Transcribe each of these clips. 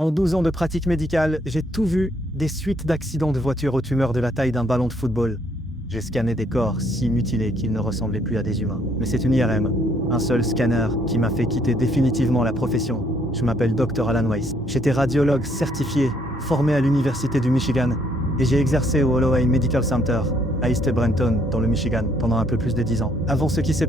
En 12 ans de pratique médicale, j'ai tout vu, des suites d'accidents de voiture aux tumeurs de la taille d'un ballon de football. J'ai scanné des corps si mutilés qu'ils ne ressemblaient plus à des humains. Mais c'est une IRM, un seul scanner, qui m'a fait quitter définitivement la profession. Je m'appelle Dr. Alan Weiss. J'étais radiologue certifié, formé à l'Université du Michigan, et j'ai exercé au Holloway Medical Center, à East Brenton, dans le Michigan, pendant un peu plus de 10 ans. Avant ce qui s'est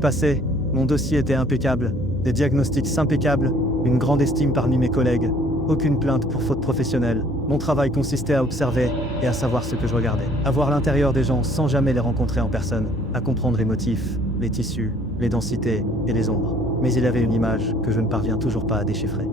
passé, mon dossier était impeccable, des diagnostics impeccables, une grande estime parmi mes collègues, aucune plainte pour faute professionnelle. Mon travail consistait à observer et à savoir ce que je regardais. À voir l'intérieur des gens sans jamais les rencontrer en personne, à comprendre les motifs, les tissus, les densités et les ombres. Mais il y avait une image que je ne parviens toujours pas à déchiffrer.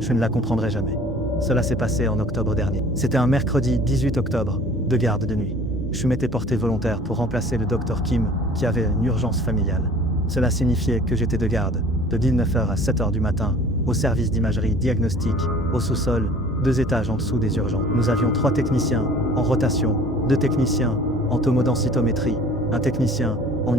Je ne la comprendrai jamais. Cela s'est passé en octobre dernier. C'était un mercredi 18 octobre, de garde de nuit. Je m'étais porté volontaire pour remplacer le docteur Kim, qui avait une urgence familiale. Cela signifiait que j'étais de garde, de 19h à 7h du matin, au service d'imagerie diagnostique, au sous-sol, 2 étages en dessous des urgences. Nous avions 3 techniciens, en rotation, 2 techniciens, en tomodensitométrie, un technicien, en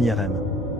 IRM.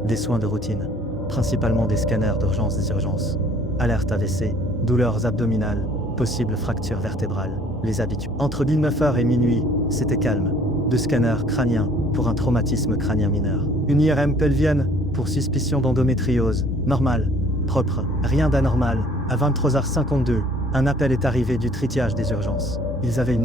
Des soins de routine, principalement des scanners d'urgence des urgences. Alerte AVC, douleurs abdominales, possible fracture vertébrale, les habitudes. Entre 19h et minuit, c'était calme. 2 scanners crâniens, pour un traumatisme crânien mineur. Une IRM pelvienne, pour suspicion d'endométriose, normale, propre, rien d'anormal. À 23h52, un appel est arrivé du tritiage des urgences. Ils avaient une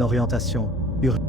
orientation.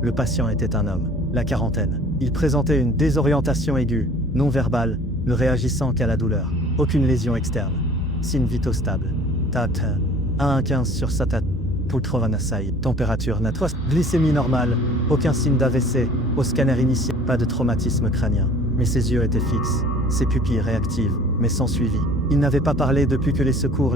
Le patient était un homme, la quarantaine. Il présentait une désorientation aiguë, non verbale, ne réagissant qu'à la douleur. Aucune lésion externe. Signes vitaux stables. TAT 1,15 sur sa tête. Pultrovanasai. Température naturelle. Glycémie normale. Aucun signe d'AVC. Au scanner initial. Pas de traumatisme crânien. Mais ses yeux étaient fixes. Ses pupilles réactives, mais sans suivi. Il n'avait pas parlé depuis que les secours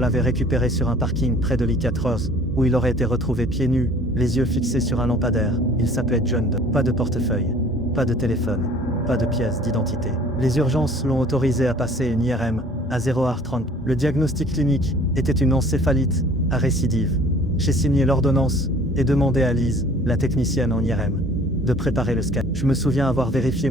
l'avaient récupéré sur un parking près de l'I4, où il aurait été retrouvé pieds nus, les yeux fixés sur un lampadaire. Il s'appelait John Doe. Pas de portefeuille, pas de téléphone, pas de pièce d'identité. Les urgences l'ont autorisé à passer une IRM à 0h30. Le diagnostic clinique était une encéphalite à récidive. J'ai signé l'ordonnance et demandé à Lise, la technicienne en IRM, de préparer le scan. Je me souviens avoir vérifié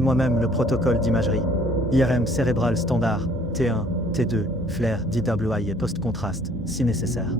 moi-même le protocole d'imagerie. IRM cérébrale standard, T1, T2, flair, DWI et post-contraste, si nécessaire.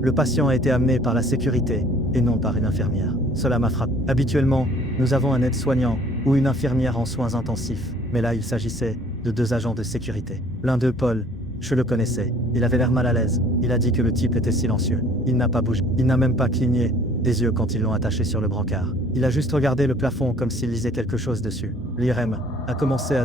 Le patient a été amené par la sécurité, et non par une infirmière. Cela m'a frappé. Habituellement, nous avons un aide-soignant, ou une infirmière en soins intensifs, mais là il s'agissait de 2 agents de sécurité. L'un d'eux, Paul, je le connaissais, il avait l'air mal à l'aise, il a dit que le type était silencieux. Il n'a pas bougé, il n'a même pas cligné des yeux quand ils l'ont attaché sur le brancard. Il a juste regardé le plafond comme s'il lisait quelque chose dessus. L'IRM a commencé à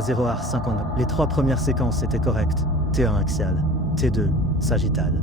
0h52. Les 3 premières séquences étaient correctes. T1 axial, T2 sagittal.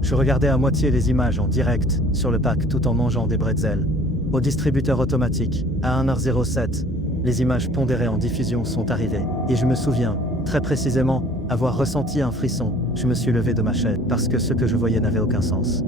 Je regardais à moitié les images en direct sur le pack tout en mangeant des bretzels. Au distributeur automatique, à 1h07, les images pondérées en diffusion sont arrivées. Et je me souviens, très précisément, avoir ressenti un frisson. Je me suis levé de ma chaise parce que ce que je voyais n'avait aucun sens.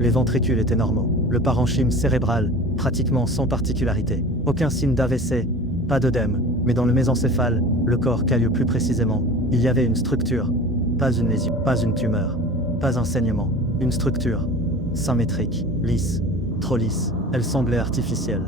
Les ventricules étaient normaux. Le parenchyme cérébral, pratiquement sans particularité. Aucun signe d'AVC, pas d'œdème, mais dans le mésencéphale, le corps calleux plus précisément, il y avait une structure. Pas une lésion, pas une tumeur, pas un saignement. Une structure. Symétrique, lisse, trop lisse. Elle semblait artificielle.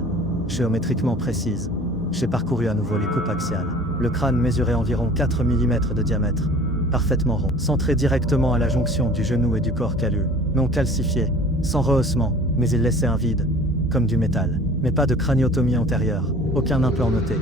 Géométriquement précise. J'ai parcouru à nouveau les coupes axiales. Le crâne mesurait environ 4 mm de diamètre. Parfaitement rond. Centré directement à la jonction du genou et du corps calleux. Non calcifié. Sans rehaussement, mais il laissait un vide, comme du métal. Mais pas de craniotomie antérieure, aucun implant noté,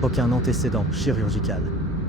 aucun antécédent chirurgical.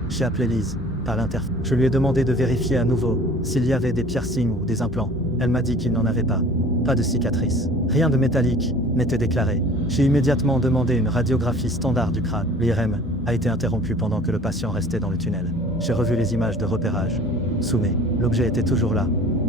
J'ai appelé Lise, par l'interphone. Je lui ai demandé de vérifier à nouveau s'il y avait des piercings ou des implants. Elle m'a dit qu'il n'en avait pas. Pas de cicatrice. Rien de métallique n'était déclaré. J'ai immédiatement demandé une radiographie standard du crâne. L'IRM a été interrompue pendant que le patient restait dans le tunnel. J'ai revu les images de repérage. Soumet, l'objet était toujours là.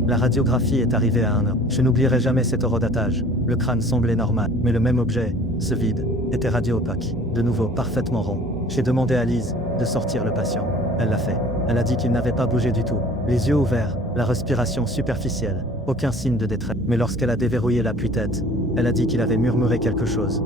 La radiographie est arrivée à 1h. Je n'oublierai jamais cet horodatage. Le crâne semblait normal, mais le même objet, ce vide, était radio-opaque. De nouveau parfaitement rond. J'ai demandé à Lise de sortir le patient. Elle l'a fait. Elle a dit qu'il n'avait pas bougé du tout. Les yeux ouverts, la respiration superficielle, aucun signe de détresse. Mais lorsqu'elle a déverrouillé l'appui-tête, elle a dit qu'il avait murmuré quelque chose.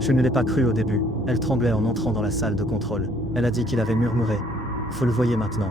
Je ne l'ai pas cru au début. Elle tremblait en entrant dans la salle de contrôle. Elle a dit qu'il avait murmuré. Vous le voyez maintenant,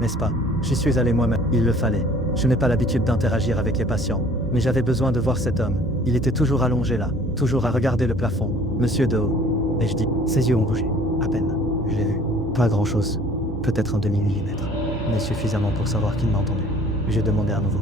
n'est-ce pas? J'y suis allé moi-même. Il le fallait. Je n'ai pas l'habitude d'interagir avec les patients, mais j'avais besoin de voir cet homme. Il était toujours allongé là, toujours à regarder le plafond. Monsieur Doe. Et je dis, ses yeux ont bougé, à peine. Je l'ai vu. Pas grand-chose. Peut-être un demi-millimètre. Mais suffisamment pour savoir qu'il m'a entendu. J'ai demandé à nouveau.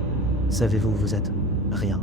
Savez-vous où vous êtes? Rien.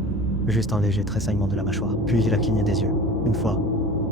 Juste un léger tressaillement de la mâchoire. Puis il a cligné des yeux, une fois.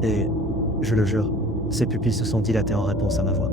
Et, je le jure, ses pupilles se sont dilatées en réponse à ma voix.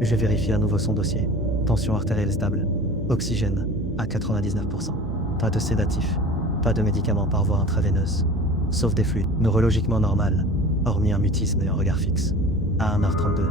J'ai vérifié à nouveau son dossier. Tension artérielle stable. Oxygène, à 99%. Pas de sédatif. Pas de médicaments par voie intraveineuse. Sauf des fluides. Neurologiquement normal, hormis un mutisme et un regard fixe. À 1h32,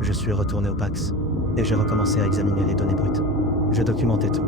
je suis retourné au PAX. Et j'ai recommencé à examiner les données brutes. Je documentais tout.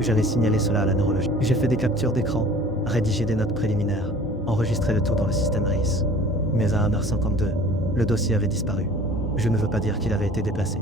J'avais signalé cela à la neurologie. J'ai fait des captures d'écran, rédigé des notes préliminaires, enregistré le tout dans le système RIS. Mais à 1h52, le dossier avait disparu. Je ne veux pas dire qu'il avait été déplacé.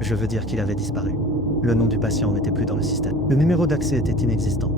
Je veux dire qu'il avait disparu. Le nom du patient n'était plus dans le système. Le numéro d'accès était inexistant.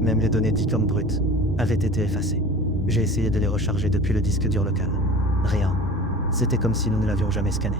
Même les données dites comme brutes avaient été effacées. J'ai essayé de les recharger depuis le disque dur local. Rien. C'était comme si nous ne l'avions jamais scanné.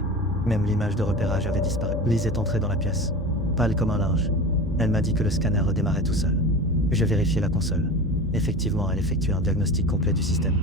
Même l'image de repérage avait disparu. Lise est entrée dans la pièce, pâle comme un linge. Elle m'a dit que le scanner redémarrait tout seul. J'ai vérifié la console. Effectivement, elle effectue un diagnostic complet du système.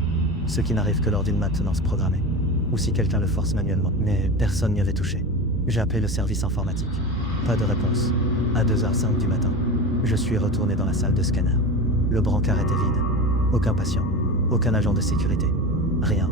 Ce qui n'arrive que lors d'une maintenance programmée. Ou si quelqu'un le force manuellement. Mais personne n'y avait touché. J'ai appelé le service informatique. Pas de réponse. À 2h05 du matin, je suis retourné dans la salle de scanner. Le brancard était vide. Aucun patient. Aucun agent de sécurité. Rien.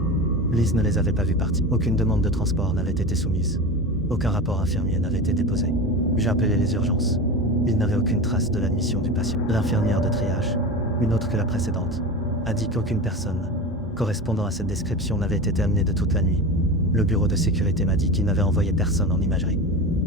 Lise ne les avait pas vus partir. Aucune demande de transport n'avait été soumise. Aucun rapport infirmier n'avait été déposé. J'ai appelé les urgences. Il n'avait aucune trace de l'admission du patient. L'infirmière de triage, une autre que la précédente, a dit qu'aucune personne correspondant à cette description n'avait été amenée de toute la nuit. Le bureau de sécurité m'a dit qu'il n'avait envoyé personne en imagerie.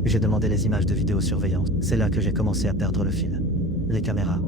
J'ai demandé les images de vidéosurveillance. C'est là que j'ai commencé à perdre le fil. Les caméras,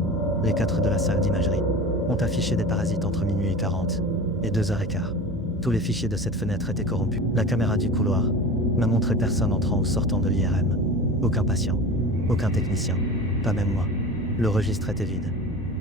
les 4 de la salle d'imagerie, ont affiché des parasites entre minuit et 40 et 2h15. Tous les fichiers de cette fenêtre étaient corrompus. La caméra du couloir m'a montré personne entrant ou sortant de l'IRM. Aucun patient, aucun technicien, pas même moi. Le registre était vide.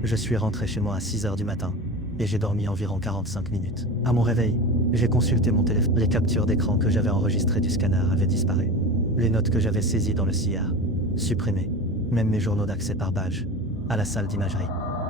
Je suis rentré chez moi à 6h du matin et j'ai dormi environ 45 minutes. À mon réveil, j'ai consulté mon téléphone. Les captures d'écran que j'avais enregistrées du scanner avaient disparu. Les notes que j'avais saisies dans le CIR, supprimées. Même mes journaux d'accès par badge à la salle d'imagerie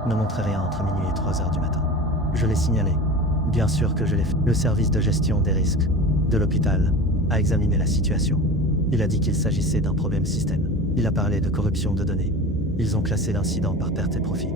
ne montraient rien entre minuit et 3h du matin. Je l'ai signalé. Bien sûr que je l'ai fait. Le service de gestion des risques de l'hôpital a examiné la situation. Il a dit qu'il s'agissait d'un problème système. Il a parlé de corruption de données. Ils ont classé l'incident par perte et profit.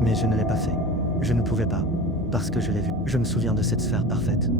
Mais je ne l'ai pas fait. Je ne pouvais pas, parce que je l'ai vu. Je me souviens de cette sphère parfaite.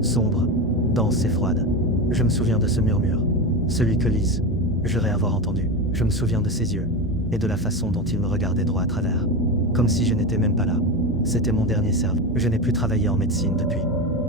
Sombre, dense et froide. Je me souviens de ce murmure. Celui que Lise jurait avoir entendu. Je me souviens de ses yeux, et de la façon dont il me regardait droit à travers. Comme si je n'étais même pas là. C'était mon dernier service. Je n'ai plus travaillé en médecine depuis.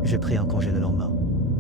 J'ai pris un congé le lendemain.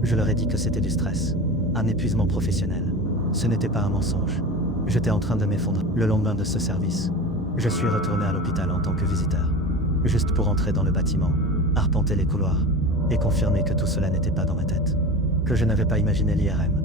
Je leur ai dit que c'était du stress, un épuisement professionnel. Ce n'était pas un mensonge. J'étais en train de m'effondrer. Le lendemain de ce service, je suis retourné à l'hôpital en tant que visiteur. Juste pour entrer dans le bâtiment, arpenter les couloirs, et confirmer que tout cela n'était pas dans ma tête. Que je n'avais pas imaginé l'IRM.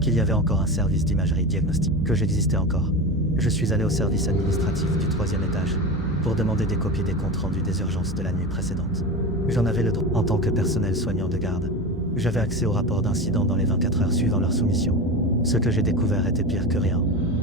Qu'il y avait encore un service d'imagerie diagnostique. Que j'existais encore. Je suis allé au service administratif du 3e étage pour demander des copies des comptes rendus des urgences de la nuit précédente. J'en avais le droit. En tant que personnel soignant de garde, j'avais accès au rapport d'incident dans les 24 heures suivant leur soumission. Ce que j'ai découvert était pire que rien.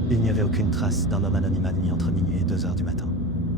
Il n'y avait aucune trace d'un homme anonyme admis entre minuit et 2h du matin.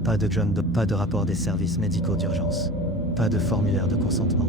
Pas de John Doe, pas de rapport des services médicaux d'urgence. Pas de formulaire de consentement.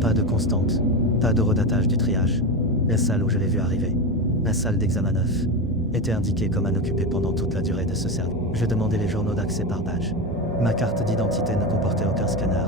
Pas de constante. Pas de redatage du triage. La salle où je l'ai vu arriver, la salle d'examen 9, était indiquée comme inoccupée pendant toute la durée de ce service. Je demandais les journaux d'accès par badge. Ma carte d'identité ne comportait aucun scanner,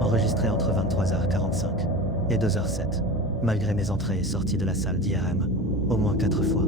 enregistré entre 23h45 et 2h07, malgré mes entrées et sorties de la salle d'IRM, au moins 4 fois.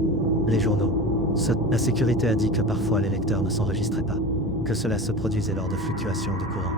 Les journaux. La sécurité a dit que parfois les lecteurs ne s'enregistraient pas, que cela se produisait lors de fluctuations de courant,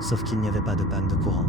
sauf qu'il n'y avait pas de panne de courant.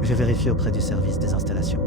J'ai vérifié auprès du service des installations.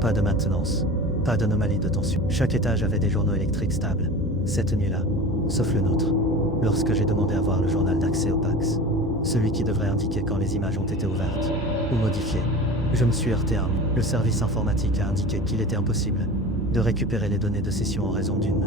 Pas de maintenance, pas d'anomalie de tension. Chaque étage avait des journaux électriques stables, cette nuit-là, sauf le nôtre. Lorsque j'ai demandé à voir le journal d'accès au PAX, celui qui devrait indiquer quand les images ont été ouvertes ou modifiées, je me suis heurté à un mur. Le service informatique a indiqué qu'il était impossible de récupérer les données de session en raison d'une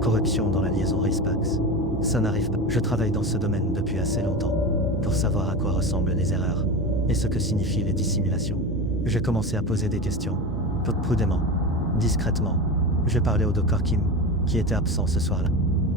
corruption dans la liaison RIS-PAX. Ça n'arrive pas. Je travaille dans ce domaine depuis assez longtemps pour savoir à quoi ressemblent les erreurs et ce que signifient les dissimulations. J'ai commencé à poser des questions, prudemment, discrètement. J'ai parlé au Dr Kim, qui était absent ce soir-là.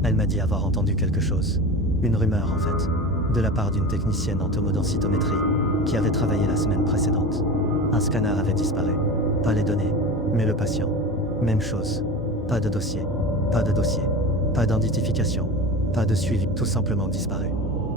Elle m'a dit avoir entendu quelque chose. Une rumeur, en fait, de la part d'une technicienne en tomodensitométrie qui avait travaillé la semaine précédente. Un scanner avait disparu. Pas les données, mais le patient. Même chose. Pas de dossier. Pas de dossier. Pas d'identification. Pas de suivi. Tout simplement disparu.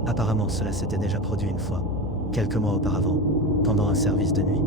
Apparemment, cela s'était déjà produit une fois. quelques mois auparavant, pendant un service de nuit.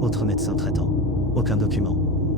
Autre médecin traitant. Aucun document.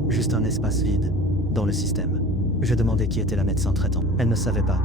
Juste un espace vide, dans le système. Je demandais qui était la médecin traitant. Elle ne savait pas,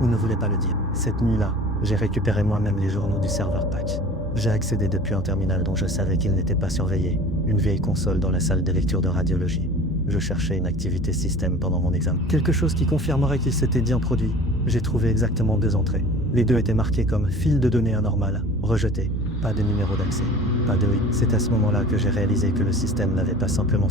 ou ne voulait pas le dire. Cette nuit-là, j'ai récupéré moi-même les journaux du serveur PAC. J'ai accédé depuis un terminal dont je savais qu'il n'était pas surveillé, une vieille console dans la salle de lecture de radiologie. Je cherchais une activité système pendant mon examen. Quelque chose qui confirmerait qu'il s'était bien produit. J'ai trouvé exactement 2 entrées. Les 2 étaient marquées comme fil de données anormal, rejeté, pas de numéro d'accès, pas de oui. C'est à ce moment-là que j'ai réalisé que le système n'avait pas simplement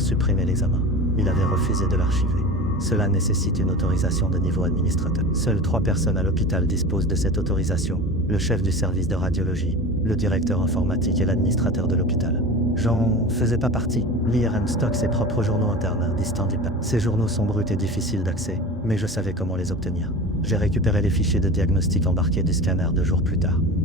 supprimé l'examen, il avait refusé de l'archiver. Cela nécessite une autorisation de niveau administrateur. Seules 3 personnes à l'hôpital disposent de cette autorisation, le chef du service de radiologie, le directeur informatique et l'administrateur de l'hôpital. J'en faisais pas partie. L'IRM stocke ses propres journaux internes, distincts du PAC. Ces journaux sont bruts et difficiles d'accès, mais je savais comment les obtenir. J'ai récupéré les fichiers de diagnostic embarqués du scanner 2 jours plus tard,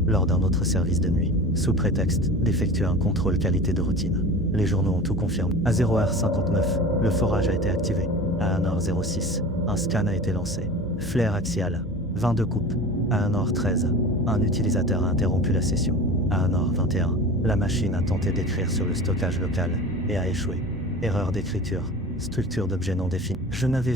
lors d'un autre service de nuit, sous prétexte d'effectuer un contrôle qualité de routine. Les journaux ont tout confirmé. À 0h59, le forage a été activé. À 1h06, un scan a été lancé. Flair axial, 22 coupes. À 1h13, un utilisateur a interrompu la session. À 1h21, la machine a tenté d'écrire sur le stockage local et a échoué. Erreur d'écriture, structure d'objet non définie. Je n'avais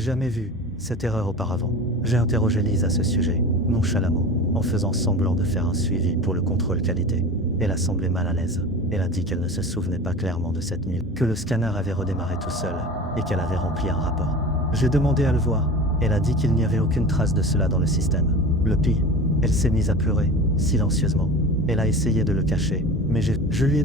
jamais vu cette erreur auparavant. J'ai interrogé Lise à ce sujet, nonchalamment, en faisant semblant de faire un suivi pour le contrôle qualité. Elle a semblé mal à l'aise. Elle a dit qu'elle ne se souvenait pas clairement de cette nuit, que le scanner avait redémarré tout seul et qu'elle avait rempli un rapport. J'ai demandé à le voir. Elle a dit qu'il n'y avait aucune trace de cela dans le système. Le pire, elle s'est mise à pleurer, silencieusement. Elle a essayé de le cacher, mais je lui ai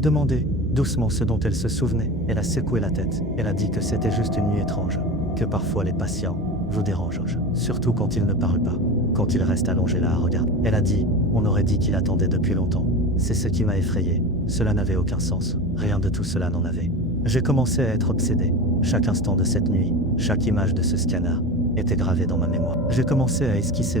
demandé, doucement, ce dont elle se souvenait. Elle a secoué la tête. Elle a dit que c'était juste une nuit étrange, que parfois les patients vous dérangent, surtout quand ils ne parlent pas, quand ils restent allongés là à regarder. Elle a dit, on aurait dit qu'il attendait depuis longtemps. C'est ce qui m'a effrayé. Cela n'avait aucun sens. Rien de tout cela n'en avait. J'ai commencé à être obsédé. Chaque instant de cette nuit, chaque image de ce scanner était gravée dans ma mémoire. J'ai commencé à esquisser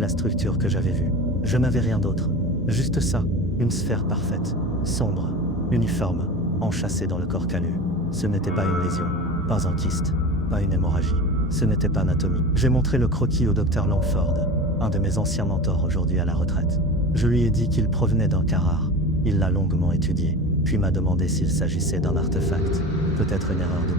la structure que j'avais vue. Je n'avais rien d'autre. Juste ça, une sphère parfaite, sombre, uniforme, enchâssée dans le corps callu. Ce n'était pas une lésion, pas un kyste, pas une hémorragie. Ce n'était pas anatomie. J'ai montré le croquis au docteur Langford, un de mes anciens mentors aujourd'hui à la retraite. Je lui ai dit qu'il provenait d'un cas rare. Il l'a longuement étudié, puis m'a demandé s'il s'agissait d'un artefact, peut-être une erreur de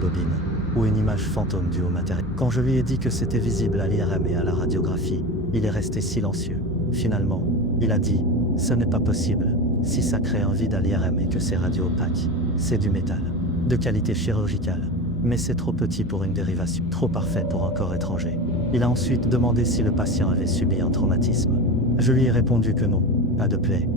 bobine, ou une image fantôme due au matériel. Quand je lui ai dit que c'était visible à l'IRM et à la radiographie, il est resté silencieux. Finalement, il a dit « Ce n'est pas possible. Si ça crée un vide à l'IRM et que c'est radio-opaque, c'est du métal, de qualité chirurgicale. Mais c'est trop petit pour une dérivation, trop parfait pour un corps étranger. » Il a ensuite demandé si le patient avait subi un traumatisme. Je lui ai répondu que non, pas de plaie,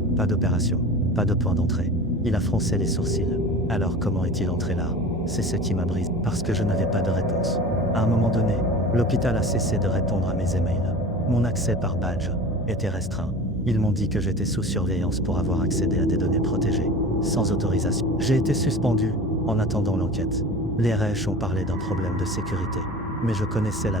pas d'opération, pas de point d'entrée. Il a froncé les sourcils. Alors comment est-il entré là? C'est ce qui m'a brisé, parce que je n'avais pas de réponse. À un moment donné, l'hôpital a cessé de répondre à mes emails. Mon accès par badge était restreint. Ils m'ont dit que j'étais sous surveillance pour avoir accédé à des données protégées, sans autorisation. J'ai été suspendu, en attendant l'enquête. Les RH ont parlé d'un problème de sécurité, mais je connaissais la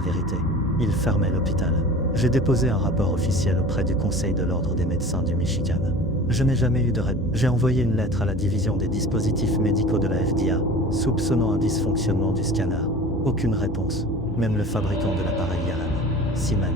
vérité. Ils fermaient l'hôpital. J'ai déposé un rapport officiel auprès du Conseil de l'Ordre des médecins du Michigan. Je n'ai jamais eu de réponse. J'ai envoyé une lettre à la division des dispositifs médicaux de la FDA, soupçonnant un dysfonctionnement du scanner. Aucune réponse. Même le fabricant de l'appareil IRM, Siemens,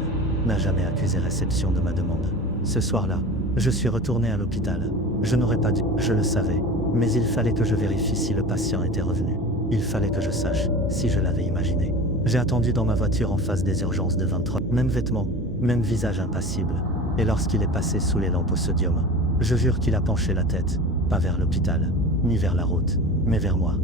n'a jamais accusé réception de ma demande. Ce soir-là, je suis retourné à l'hôpital. Je n'aurais pas dû, je le savais, mais il fallait que je vérifie si le patient était revenu. Il fallait que je sache si je l'avais imaginé. J'ai attendu dans ma voiture en face des urgences de 23. Même vêtements, même visage impassible. Et lorsqu'il est passé sous les lampes au sodium, je jure qu'il a penché la tête, pas vers l'hôpital, ni vers la route, mais vers moi,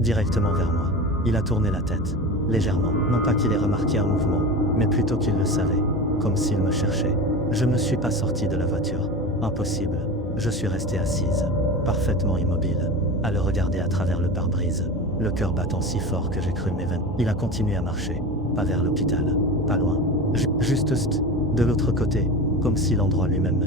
directement vers moi. Il a tourné la tête, légèrement. Non pas qu'il ait remarqué un mouvement, mais plutôt qu'il le savait, comme s'il me cherchait. Je ne suis pas sorti de la voiture. Impossible. Je suis resté assise, parfaitement immobile, à le regarder à travers le pare-brise, le cœur battant si fort que j'ai cru mes veines. Il a continué à marcher, pas vers l'hôpital, pas loin. Juste de l'autre côté, comme si l'endroit lui-même ne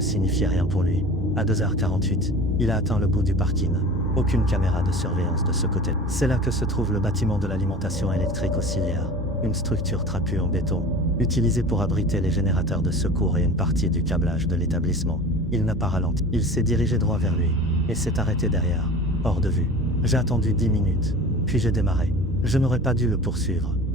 signifiait rien pour lui. À 2h48, il a atteint le bout du parking. Aucune caméra de surveillance de ce côté. C'est là que se trouve le bâtiment de l'alimentation électrique auxiliaire, une structure trapue en béton, utilisée pour abriter les générateurs de secours et une partie du câblage de l'établissement. Il n'a pas ralenti. Il s'est dirigé droit vers lui, et s'est arrêté derrière, hors de vue. J'ai attendu 10 minutes, puis j'ai démarré. Je n'aurais pas dû le poursuivre,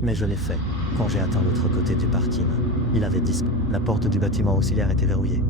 mais je l'ai fait. Quand j'ai atteint l'autre côté du parking, il avait disparu. La porte du bâtiment auxiliaire était verrouillée.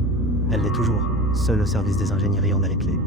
Elle l'est toujours. Seul le service des ingénieries en a les clés.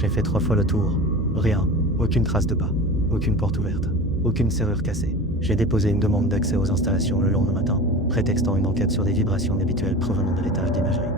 J'ai fait 3 fois le tour. Rien. Aucune trace de pas. Aucune porte ouverte. Aucune serrure cassée. J'ai déposé une demande d'accès aux installations le lendemain matin, prétextant une enquête sur des vibrations inhabituelles provenant de l'étage d'imagerie.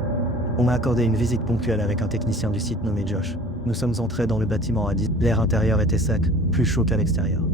On m'a accordé une visite ponctuelle avec un technicien du site nommé Josh. Nous sommes entrés dans le bâtiment à 10. L'air intérieur était sec, plus chaud qu'à l'extérieur.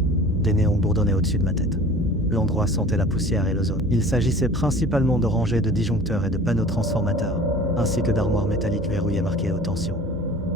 Des néons bourdonnaient au-dessus de ma tête. L'endroit sentait la poussière et l'ozone. Il s'agissait principalement de rangées de disjoncteurs et de panneaux transformateurs, ainsi que d'armoires métalliques verrouillées marquées haute tension.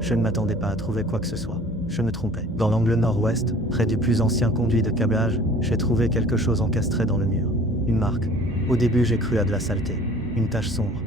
Je ne m'attendais pas à trouver quoi que ce soit. Je me trompais. Dans l'angle nord-ouest, près du plus ancien conduit de câblage, j'ai trouvé quelque chose encastré dans le mur. Une marque. Au début, j'ai cru à de la saleté, une tache sombre.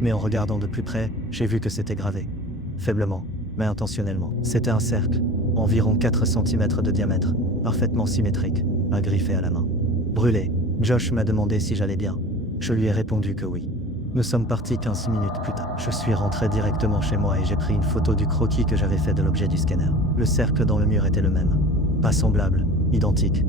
Mais en regardant de plus près, j'ai vu que c'était gravé. Faiblement, mais intentionnellement. C'était un cercle, environ 4 cm de diamètre, parfaitement symétrique, agriffé à la main. Brûlé, Josh m'a demandé si j'allais bien. Je lui ai répondu que oui. Nous sommes partis 15 minutes plus tard. Je suis rentré directement chez moi et j'ai pris une photo du croquis que j'avais fait de l'objet du scanner. Le cercle dans le mur était le même. Pas semblable, identique.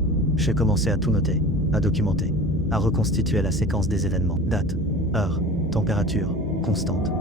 J'ai commencé à tout noter, à documenter, à reconstituer la séquence des événements. Date, heure, température, constante.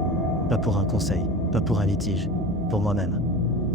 Pas pour un conseil, pas pour un litige, pour moi-même.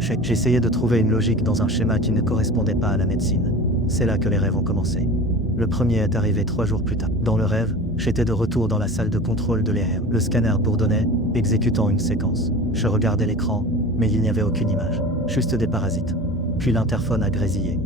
J'ai essayé de trouver une logique dans un schéma qui ne correspondait pas à la médecine. C'est là que les rêves ont commencé. Le premier est arrivé 3 jours plus tard. Dans le rêve, j'étais de retour dans la salle de contrôle de l'EM. Le scanner bourdonnait, exécutant une séquence. Je regardais l'écran, mais il n'y avait aucune image, juste des parasites. Puis l'interphone a grésillé.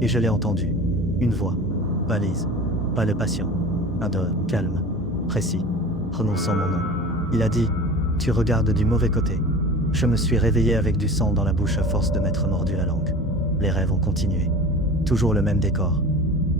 Et je l'ai entendu. Une voix. Pas Lise. Pas le patient. Un de calme. Précis. Prononçant mon nom. Il a dit « Tu regardes du mauvais côté ». Je me suis réveillé avec du sang dans la bouche à force de m'être mordu la langue. Les rêves ont continué. Toujours le même décor.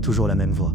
Toujours la même voix.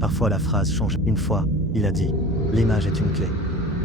Parfois la phrase change. Une fois, il a dit « L'image est une clé ».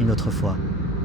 Une autre fois,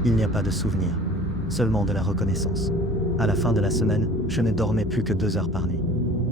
il n'y a pas de souvenir. Seulement de la reconnaissance. À la fin de la semaine, je ne dormais plus que 2 heures par nuit.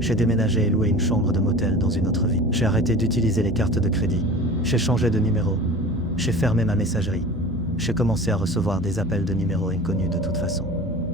J'ai déménagé et loué une chambre de motel dans une autre ville. J'ai arrêté d'utiliser les cartes de crédit. J'ai changé de numéro. J'ai fermé ma messagerie. J'ai commencé à recevoir des appels de numéros inconnus de toute façon.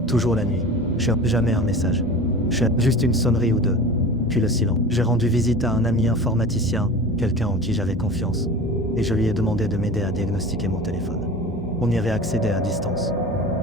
Toujours la nuit. Jamais un message. Juste une sonnerie ou deux. Puis le silence. J'ai rendu visite à un ami informaticien, quelqu'un en qui j'avais confiance, et je lui ai demandé de m'aider à diagnostiquer mon téléphone. On y avait accédé à distance.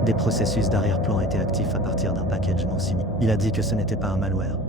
Des processus d'arrière-plan étaient actifs à partir d'un package non signé. Il a dit que ce n'était pas un malware.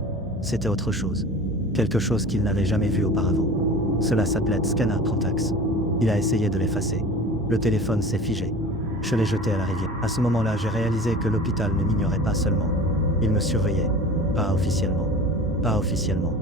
C'était autre chose. Quelque chose qu'il n'avait jamais vu auparavant. Cela s'appelait Scanner Prontax. Il a essayé de l'effacer. Le téléphone s'est figé. Je l'ai jeté à la rivière. À ce moment-là, j'ai réalisé que l'hôpital ne m'ignorait pas seulement. Il me surveillait. Pas officiellement. Pas officiellement.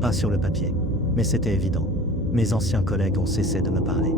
Pas sur le papier. Mais c'était évident. Mes anciens collègues ont cessé de me parler.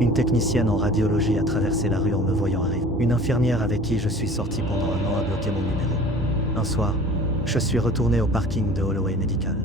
Une technicienne en radiologie a traversé la rue en me voyant arriver. Une infirmière avec qui je suis sorti pendant 1 an a bloqué mon numéro. Un soir, je suis retourné au parking de Holloway Medical.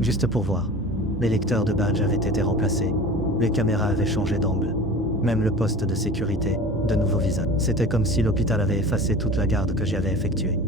Juste pour voir. Les lecteurs de badge avaient été remplacés. Les caméras avaient changé d'angle. Même le poste de sécurité, de nouveaux visages. C'était comme si l'hôpital avait effacé toute la garde que j'y avais effectuée.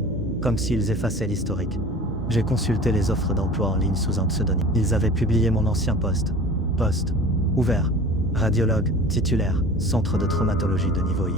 Comme s'ils effaçaient l'historique. J'ai consulté les offres d'emploi en ligne sous un pseudonyme. Ils avaient publié mon ancien poste. Poste. Ouvert. Radiologue, titulaire, centre de traumatologie de niveau I.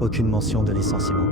Aucune mention de licenciement.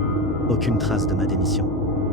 Aucune trace de ma démission.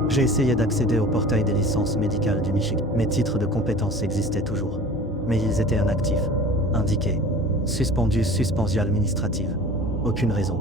J'ai essayé d'accéder au portail des licences médicales du Michigan. Mes titres de compétences existaient toujours. Mais ils étaient inactifs. Indiqués. Suspendus suspension administrative. Aucune raison.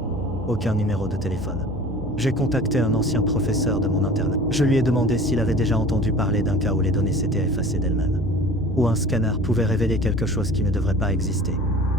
Aucun numéro de téléphone. J'ai contacté un ancien professeur de mon internat. Je lui ai demandé s'il avait déjà entendu parler d'un cas où les données s'étaient effacées d'elles-mêmes. Où un scanner pouvait révéler quelque chose qui ne devrait pas exister.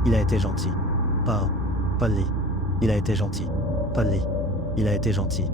Il a été gentil. Paul Lee. Il a été gentil. Paul Lee. Il a été gentil.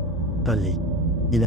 Paul Lee.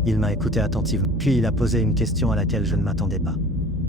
Il m'a écouté attentivement. Puis il a posé une question à laquelle je ne m'attendais pas.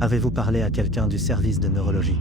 Avez-vous parlé à quelqu'un du service de neurologie?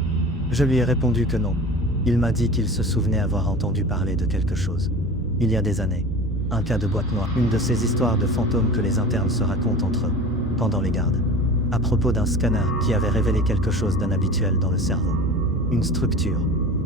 Je lui ai répondu que non. Il m'a dit qu'il se souvenait avoir entendu parler de quelque chose. Il y a des années. Un cas de boîte noire. Une de ces histoires de fantômes que les internes se racontent entre eux, pendant les gardes. À propos d'un scanner qui avait révélé quelque chose d'inhabituel dans le cerveau. Une structure.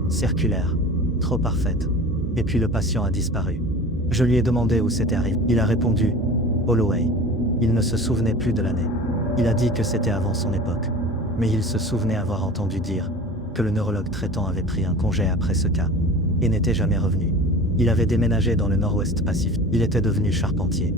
Circulaire. Trop parfaite. Et puis le patient a disparu. Je lui ai demandé où c'était arrivé. Il a répondu « Holloway ». Il ne se souvenait plus de l'année. Il a dit que c'était avant son époque. Mais il se souvenait avoir entendu dire que le neurologue traitant avait pris un congé après ce cas et n'était jamais revenu. Il avait déménagé dans le nord-ouest Pacifique. Il était devenu charpentier.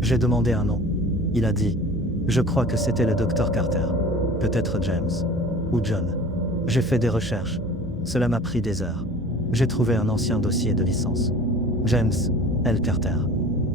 J'ai demandé un nom. Il a dit « Je crois que c'était le Dr Carter. Peut-être James. Ou John. » J'ai fait des recherches. Cela m'a pris des heures. J'ai trouvé un ancien dossier de licence. James L. Carter.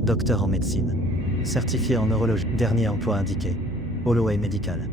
Docteur en médecine. certifié en neurologie. Dernier emploi indiqué. Holloway Medical.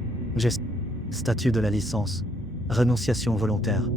Statut de la licence. Renonciation volontaire.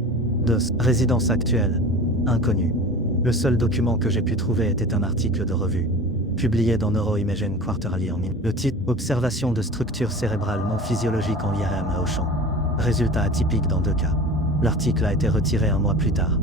Résidence actuelle. Inconnue. Le seul document que j'ai pu trouver était un article de revue, publié dans Neuroimaging Quarterly en 2000. Le titre: Observation de structures cérébrales non physiologiques en IRM à Auchan. Résultat atypique dans 2 cas. L'article a été retiré 1 mois plus tard.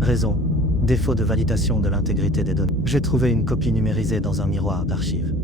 Raison: défaut de validation de l'intégrité des données. J'ai trouvé une copie numérisée dans un miroir d'archives.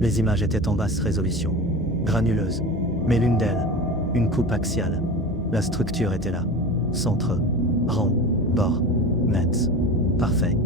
Les images étaient en basse résolution, granuleuses, mais l'une d'elles, une coupe axiale. La structure était là. Centre, rang, bord, net. Parfait.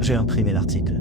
J'ai imprimé l'article.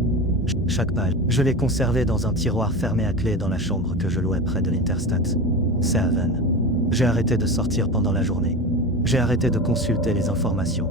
Chaque page. Je l'ai conservé dans un tiroir fermé à clé dans la chambre que je louais près de l'Interstate. C'est à Haven. J'ai arrêté de sortir pendant la journée. J'ai arrêté de consulter les informations.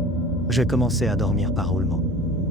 J'ai commencé à dormir par roulement.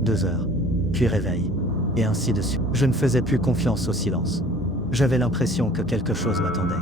2 heures. Puis réveil. Et ainsi de suite. Je ne faisais plus confiance au silence. J'avais l'impression que quelque chose m'attendait.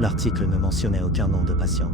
L'article ne mentionnait aucun nom de patient.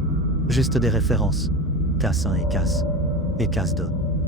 Juste des références. Cass 1 et Cass. Et Cass 2.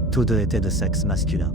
Tous deux étaient de sexe masculin.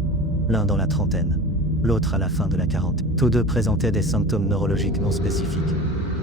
L'un dans la trentaine, l'autre à la fin de la quarantaine. Tous deux présentaient des symptômes neurologiques non spécifiques.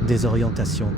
Désorientation,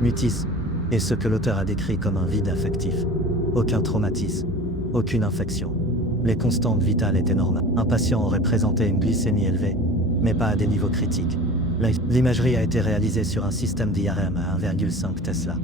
mutisme, et ce que l'auteur a décrit comme un vide affectif. Aucun traumatisme, aucune infection. Les constantes vitales étaient normales. Un patient aurait présenté une glycémie élevée, mais pas à des niveaux critiques. L'imagerie a été réalisée sur un système d'IRM à 1,5 Tesla.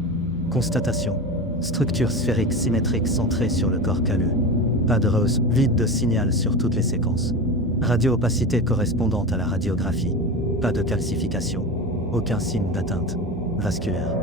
Constatation: structure sphérique symétrique centrée sur le corps calleux. Pas de rose, vide de signal sur toutes les séquences. Radio-opacité correspondante à la radiographie. Pas de calcification. Aucun signe d'atteinte vasculaire.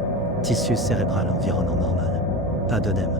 Tissu cérébral environnant normal. Pas d'œdème.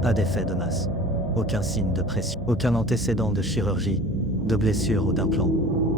Pas d'effet de masse. Aucun signe de pression. Aucun antécédent de chirurgie, de blessure ou d'implant.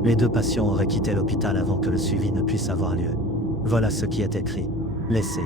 Les 2 patients auraient quitté l'hôpital avant que le suivi ne puisse avoir lieu. Voilà ce qui est écrit. Laissé.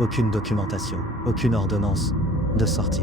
Aucune documentation. Aucune ordonnance de sortie.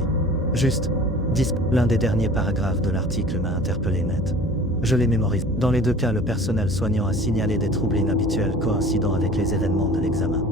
Juste l'un des derniers paragraphes de l'article m'a interpellé net. Je l'ai mémorisé. Dans les 2 cas, le personnel soignant a signalé des troubles inhabituels coïncidant avec les événements de l'examen.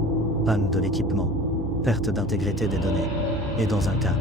Panne de l'équipement, perte d'intégrité des données, et dans un cas,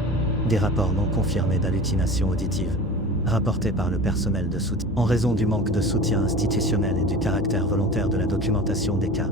des rapports non confirmés d'hallucination auditive, rapportés par le personnel de soutien. En raison du manque de soutien institutionnel et du caractère volontaire de la documentation des cas,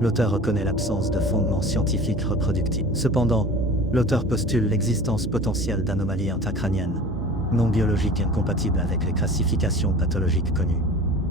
l'auteur reconnaît l'absence de fondement scientifique reproductif. Cependant, l'auteur postule l'existence potentielle d'anomalies intracrâniennes, non biologiques incompatibles avec les classifications pathologiques connues.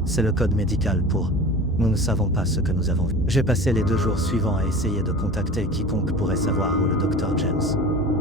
C'est le code médical pour « nous ne savons pas ce que nous avons vu ». J'ai passé les 2 jours suivants à essayer de contacter quiconque pourrait savoir où le Dr James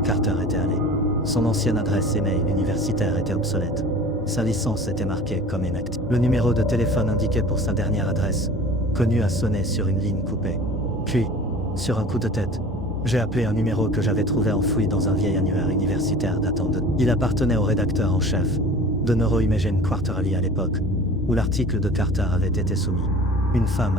Carter était allé. Son ancienne adresse email universitaire était obsolète. Sa licence était marquée comme inactive. Le numéro de téléphone indiqué pour sa dernière adresse, connu, a sonné sur une ligne coupée. Puis, sur un coup de tête, j'ai appelé un numéro que j'avais trouvé enfoui dans un vieil annuaire universitaire datant de... Il appartenait au rédacteur en chef de Neuroimaging Quarterly à l'époque, où l'article de Carter avait été soumis. Une femme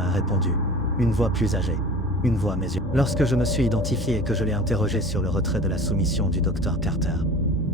a répondu, une voix plus âgée, une voix à mes yeux. Lorsque je me suis identifié et que je l'ai interrogée sur le retrait de la soumission du Dr Carter,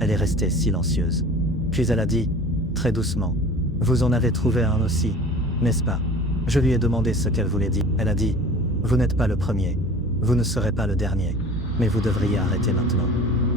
elle est restée silencieuse. Puis elle a dit, très doucement, « Vous en avez trouvé un aussi, n'est-ce pas ?» Je lui ai demandé ce qu'elle voulait dire. Elle a dit, « Vous n'êtes pas le premier. Vous ne serez pas le dernier, mais vous devriez arrêter maintenant,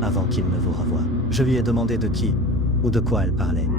avant qu'il ne vous revoie. » Je lui ai demandé de qui, ou de quoi elle parlait.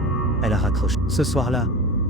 Elle a raccroché. Ce soir-là,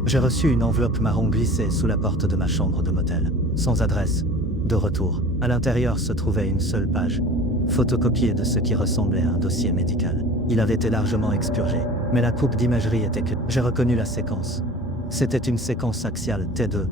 j'ai reçu une enveloppe marron glissée sous la porte de ma chambre de motel, sans adresse, de retour. À l'intérieur se trouvait une seule page, photocopiée de ce qui ressemblait à un dossier médical. Il avait été largement expurgé, mais la coupe d'imagerie était que... J'ai reconnu la séquence. C'était une séquence axiale T2,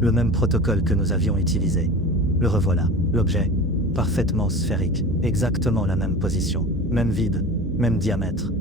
le même protocole que nous avions utilisé. Le revoilà. L'objet, parfaitement sphérique, exactement la même position, même vide, même diamètre,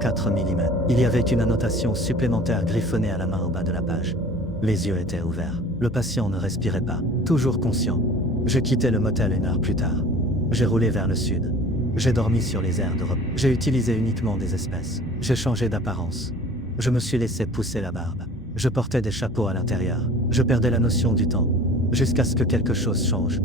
4 mm. Il y avait une annotation supplémentaire griffonnée à la main au bas de la page. Les yeux étaient ouverts. Le patient ne respirait pas, toujours conscient. Je quittais le motel 1 heure plus tard. J'ai roulé vers le sud. J'ai dormi sur les aires de repos. J'ai utilisé uniquement des espèces. J'ai changé d'apparence. Je me suis laissé pousser la barbe. Je portais des chapeaux à l'intérieur. Je perdais la notion du temps, jusqu'à ce que quelque chose change.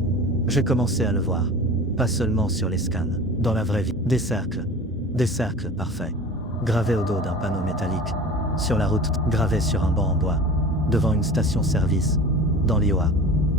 J'ai commencé à le voir, pas seulement sur les scans, dans la vraie vie. Des cercles parfaits, gravés au dos d'un panneau métallique, sur la route, gravés sur un banc en bois, devant une station-service, dans l'Iowa,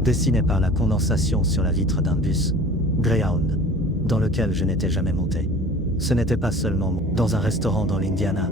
dessinés par la condensation sur la vitre d'un bus, Greyhound, dans lequel je n'étais jamais monté. Ce n'était pas seulement dans un restaurant dans l'Indiana.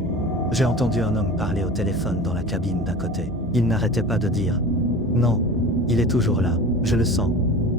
J'ai entendu un homme parler au téléphone dans la cabine d'à côté. Il n'arrêtait pas de dire « Non, Il est toujours là, je le sens.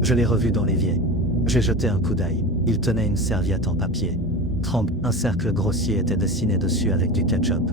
Je l'ai revu dans l'évier. J'ai jeté un coup d'œil. Il tenait une serviette en papier. Trempe, un cercle grossier était dessiné dessus avec du ketchup.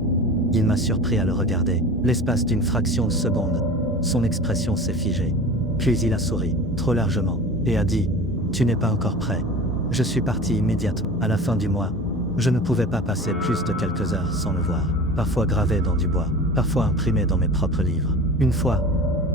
Il m'a surpris à le regarder. L'espace d'une fraction de seconde, son expression s'est figée. Puis il a souri, trop largement, et a dit « Tu n'es pas encore prêt ». Je suis parti immédiatement. À la fin du mois, je ne pouvais pas passer plus de quelques heures sans le voir. Parfois gravé dans du bois, parfois imprimé dans mes propres livres. Une fois,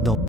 dans